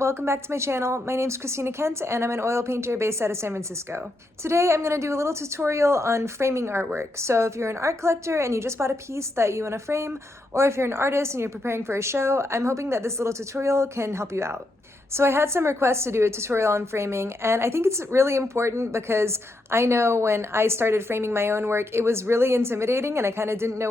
welcome back to my channel. My name's Christina Kent and I'm an oil painter based out of San Francisco. Today I'm going to do a little tutorial on framing artwork. So if you're an art collector and you just bought a piece that you want to frame, or if you're an artist and you're preparing for a show, I'm hoping that this little tutorial can help you out. So I had some requests to do a tutorial on framing, and I think it's really important because I know when I started framing my own work, it was really intimidating and I kind of didn't know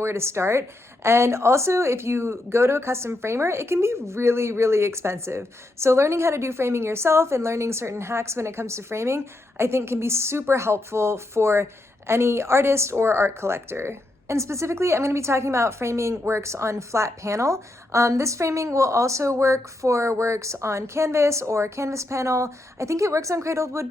where to start. And also, if you go to a custom framer, it can be really, really expensive. So learning how to do framing yourself and learning certain hacks when it comes to framing, I think can be super helpful for any artist or art collector. And specifically, I'm going to be talking about framing works on flat panel. This framing will also work for works on canvas or canvas panel. I think it works on cradled wood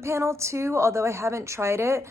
panel too, although I haven't tried it.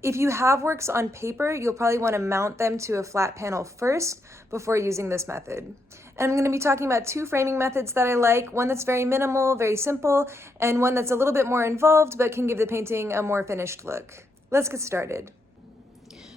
If you have works on paper, you'll probably want to mount them to a flat panel first before using this method. And I'm going to be talking about two framing methods that I like, one that's very minimal, very simple, and one that's a little bit more involved but can give the painting a more finished look. Let's get started.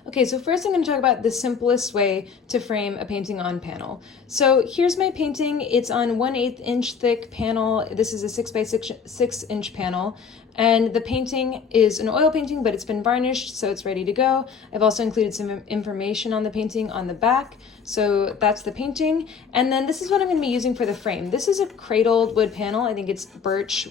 Okay, so first I'm going to talk about the simplest way to frame a painting on panel. So here's my painting. It's on 1/8 inch thick panel. This is a 6 by 6 inch panel. And the painting is an oil painting, but it's been varnished, so it's ready to go. I've also included some information on the painting on the back. So that's the painting. And then this is what I'm going to be using for the frame. This is a cradled wood panel. I think it's birch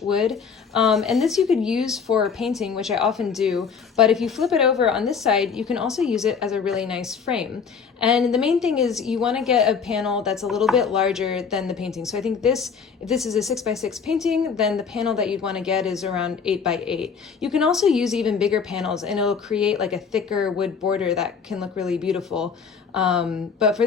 wood. And this you could use for painting, which I often do. But if you flip it over on this side, you can also use it as a really nice frame. And the main thing is you want to get a panel that's a little bit larger than the painting. So I think if this is a 6 by 6 painting, then the panel that you'd want to get is around 8 by 8. You can also use even bigger panels and it'll create like a thicker wood border that can look really beautiful. But for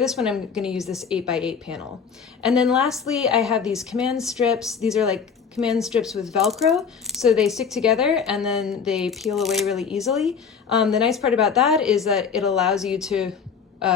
this one, I'm going to use this 8 by 8 panel. And then lastly, I have these command strips. These are like command strips with Velcro, so they stick together and then they peel away really easily. The nice part about that is that it allows you to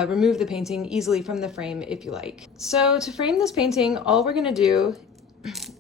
remove the painting easily from the frame if you like. So to frame this painting, all we're going to do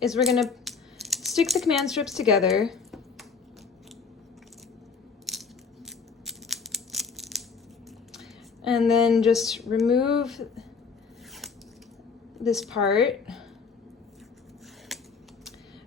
is we're going to stick the command strips together. And then just remove this part.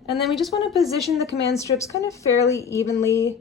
And then we just want to position the command strips kind of fairly evenly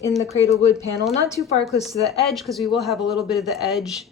in the cradle wood panel, not too far close to the edge because we will have a little bit of the edge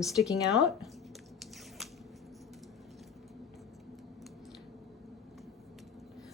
sticking out.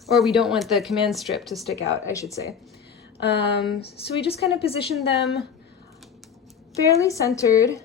Or we don't want the command strip to stick out, I should say. So we just kind of position them fairly centered,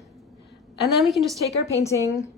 and then we can just take our painting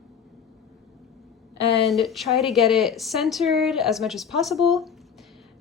and try to get it centered as much as possible,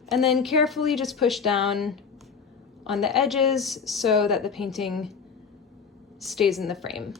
and then carefully just push down on the edges so that the painting stays in the frame.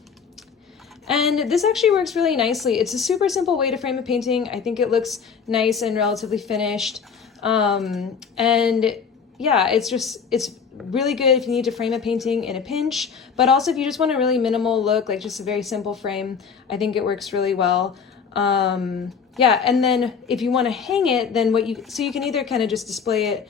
And this actually works really nicely. It's a super simple way to frame a painting. I think it looks nice and relatively finished. And yeah, it's really good if you need to frame a painting in a pinch, but also if you just want a really minimal look, like just a very simple frame, I think it works really well. Yeah, and then if you want to hang it, then so you can either kind of just display it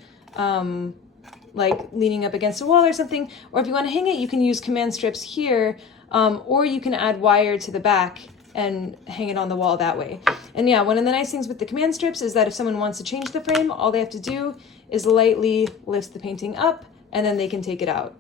like leaning up against a wall or something, or if you want to hang it, you can use command strips here, or you can add wire to the back and hang it on the wall that way. And yeah, one of the nice things with the command strips is that if someone wants to change the frame, all they have to do is lightly lift the painting up and then they can take it out.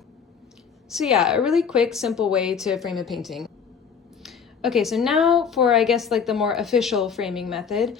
So yeah, a really quick, simple way to frame a painting. Okay, so now for, I guess, like the more official framing method.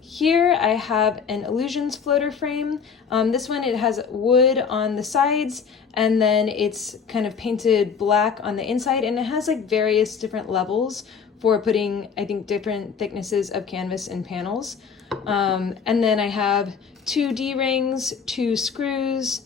Here I have an Illusions floater frame. This one, it has wood on the sides and then it's kind of painted black on the inside, and it has like various different levels for putting, I think, different thicknesses of canvas and panels. And then I have 2 D-rings, 2 screws,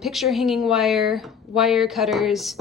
picture hanging wire, wire cutters,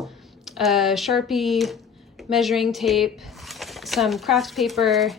Sharpie, measuring tape, some craft paper,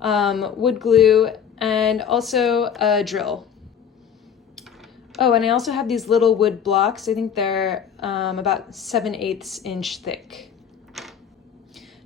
wood glue, and also a drill. Oh, and I also have these little wood blocks. I think they're about 7/8 inch thick.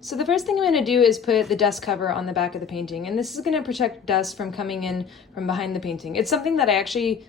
So the first thing I'm going to do is put the dust cover on the back of the painting, and this is going to protect dust from coming in from behind the painting. It's something that I actually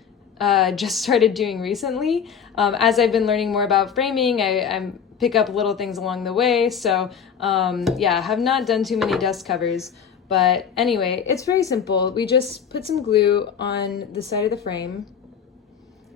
just started doing recently. As I've been learning more about framing, I pick up little things along the way. So yeah, have not done too many dust covers, But anyway, it's very simple. We just put some glue on the side of the frame.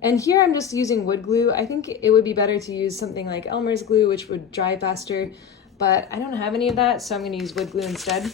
And here I'm just using wood glue. I think it would be better to use something like Elmer's glue, which would dry faster, but I don't have any of that, so I'm gonna use wood glue instead.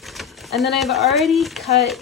And then I've already cut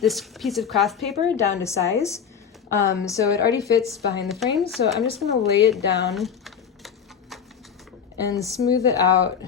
this piece of craft paper down to size. So it already fits behind the frame. So I'm just gonna lay it down and smooth it out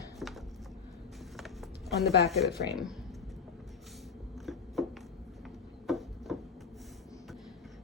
on the back of the frame.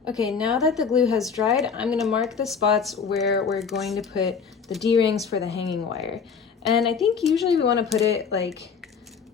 Okay, now that the glue has dried, I'm gonna mark the spots where we're going to put the D-rings for the hanging wire. And I think usually we wanna put it like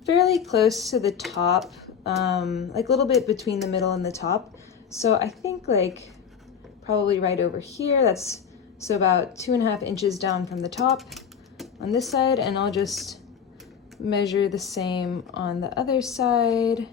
fairly close to the top, like a little bit between the middle and the top. So I think like probably right over here, that's so about 2.5 inches down from the top on this side, and I'll just measure the same on the other side.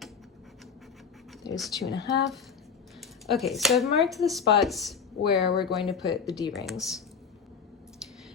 There's 2.5. Okay, so I've marked the spots where we're going to put the D-rings.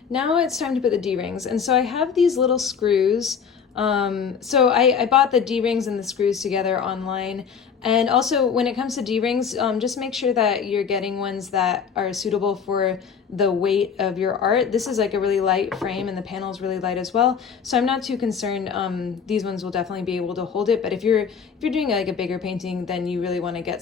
Now it's time to put the D-rings, and so I have these little screws. So I bought the D-rings and the screws together online. And also when it comes to D-rings, just make sure that you're getting ones that are suitable for the weight of your art. This is like a really light frame and the panel is really light as well. So I'm not too concerned. These ones will definitely be able to hold it. But if you're doing like a bigger painting, then you really want to get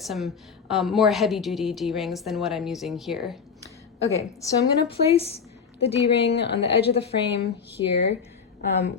some more heavy duty D-rings than what I'm using here. Okay, so I'm gonna place the D-ring on the edge of the frame here.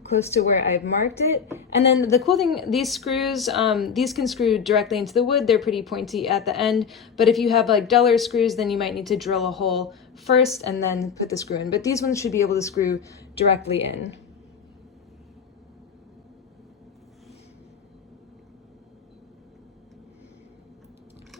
Close to where I've marked it. And then the cool thing, these screws, these can screw directly into the wood. They're pretty pointy at the end, but if you have like duller screws, then you might need to drill a hole first and then put the screw in. But these ones should be able to screw directly in.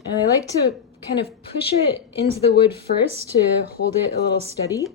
And I like to kind of push it into the wood first to hold it a little steady.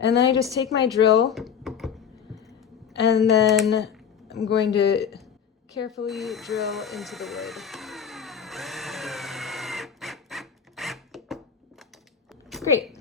And then I just take my drill, and then I'm going to carefully drill into the wood. Great.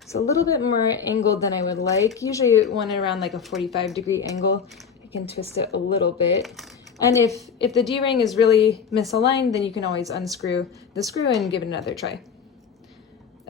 It's a little bit more angled than I would like. Usually you want it around like a 45-degree angle. I can twist it a little bit. And if the D-ring is really misaligned, then you can always unscrew the screw and give it another try.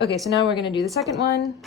Okay, so now we're gonna do the second one.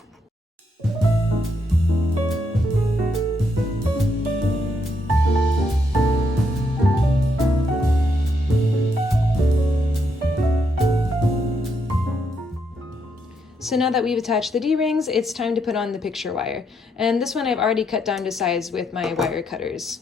So now that we've attached the D-rings, it's time to put on the picture wire. And this one I've already cut down to size with my wire cutters.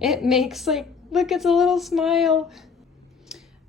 It makes like, look, it's a little smile.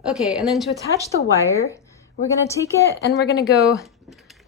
Okay, and then to attach the wire, we're gonna take it and we're gonna go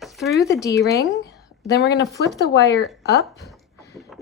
through the D-ring, then we're gonna flip the wire up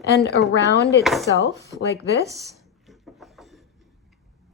and around itself like this.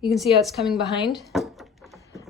You can see how it's coming behind.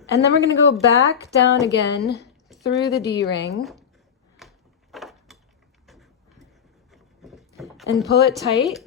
And then we're gonna go back down again through the D-ring and pull it tight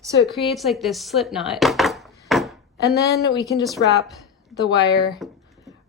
so it creates like this slip knot, and then we can just wrap the wire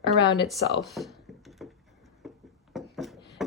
around itself.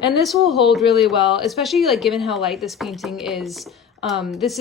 And this will hold really well, especially like given how light this painting is. This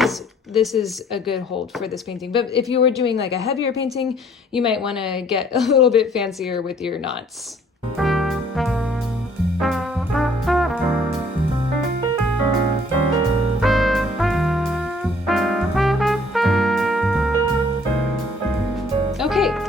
is a good hold for this painting. But if you were doing like a heavier painting, you might want to get a little bit fancier with your knots.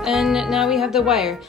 And now we have the wire.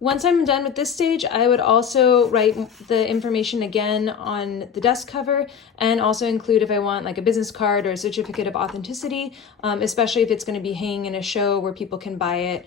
Once I'm done with this stage, I would also write the information again on the desk cover, and also include if I want like a business card or a certificate of authenticity, especially if it's going to be hanging in a show where people can buy it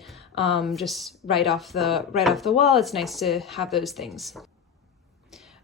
just right off the wall. It's nice to have those things.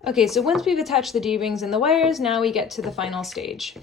Okay, so once we've attached the D-rings and the wires, now we get to the final stage.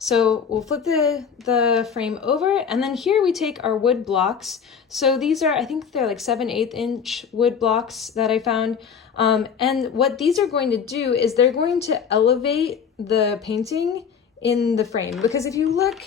So we'll flip the frame over, and then here we take our wood blocks. So these are, I think they're like 7/8 inch wood blocks that I found. And what these are going to do is they're going to elevate the painting in the frame. Because if you look,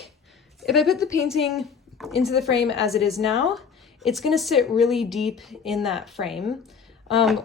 if I put the painting into the frame as it is now, it's gonna sit really deep in that frame.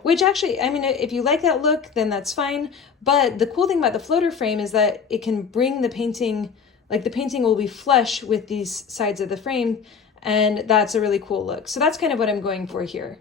Which actually, I mean, if you like that look, then that's fine. But the cool thing about the floater frame is that it can bring the painting like the painting will be flush with these sides of the frame, and that's a really cool look. So that's kind of what I'm going for here.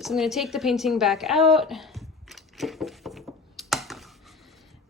So I'm going to take the painting back out.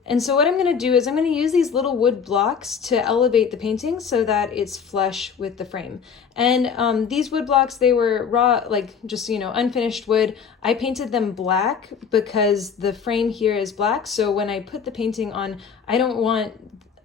And so what I'm going to do is I'm going to use these little wood blocks to elevate the painting so that it's flush with the frame. And these wood blocks, they were raw, like just, you know, unfinished wood. I painted them black because the frame here is black. So when I put the painting on, I don't want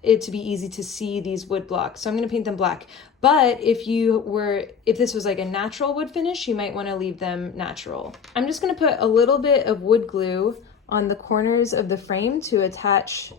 it to be easy to see these wood blocks. So I'm going to paint them black. But if this was like a natural wood finish, you might want to leave them natural. I'm just going to put a little bit of wood glue on the corners of the frame to attach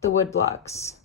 the wood blocks.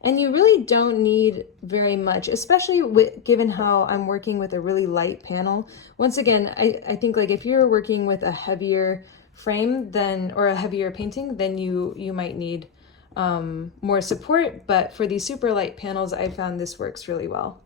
And you really don't need very much, especially given how I'm working with a really light panel. Once again, I think like if you're working with a heavier frame or a heavier painting, then you might need more support. But for these super light panels, I found this works really well.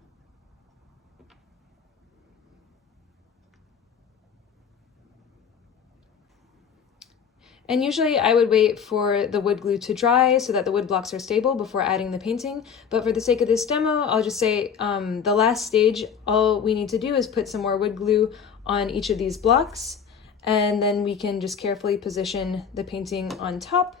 And usually I would wait for the wood glue to dry so that the wood blocks are stable before adding the painting. But for the sake of this demo, I'll just say the last stage, all we need to do is put some more wood glue on each of these blocks, and then we can just carefully position the painting on top.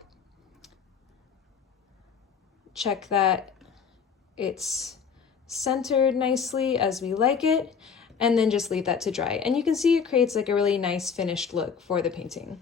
Check that it's centered nicely as we like it, and then just leave that to dry. And you can see it creates like a really nice finished look for the painting.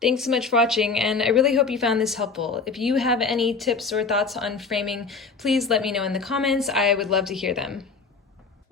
Thanks so much for watching, and I really hope you found this helpful. If you have any tips or thoughts on framing, please let me know in the comments. I would love to hear them.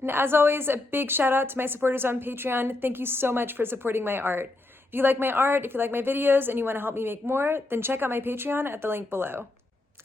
And as always, a big shout out to my supporters on Patreon. Thank you so much for supporting my art. If you like my art, if you like my videos, and you want to help me make more, then check out my Patreon at the link below.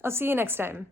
I'll see you next time.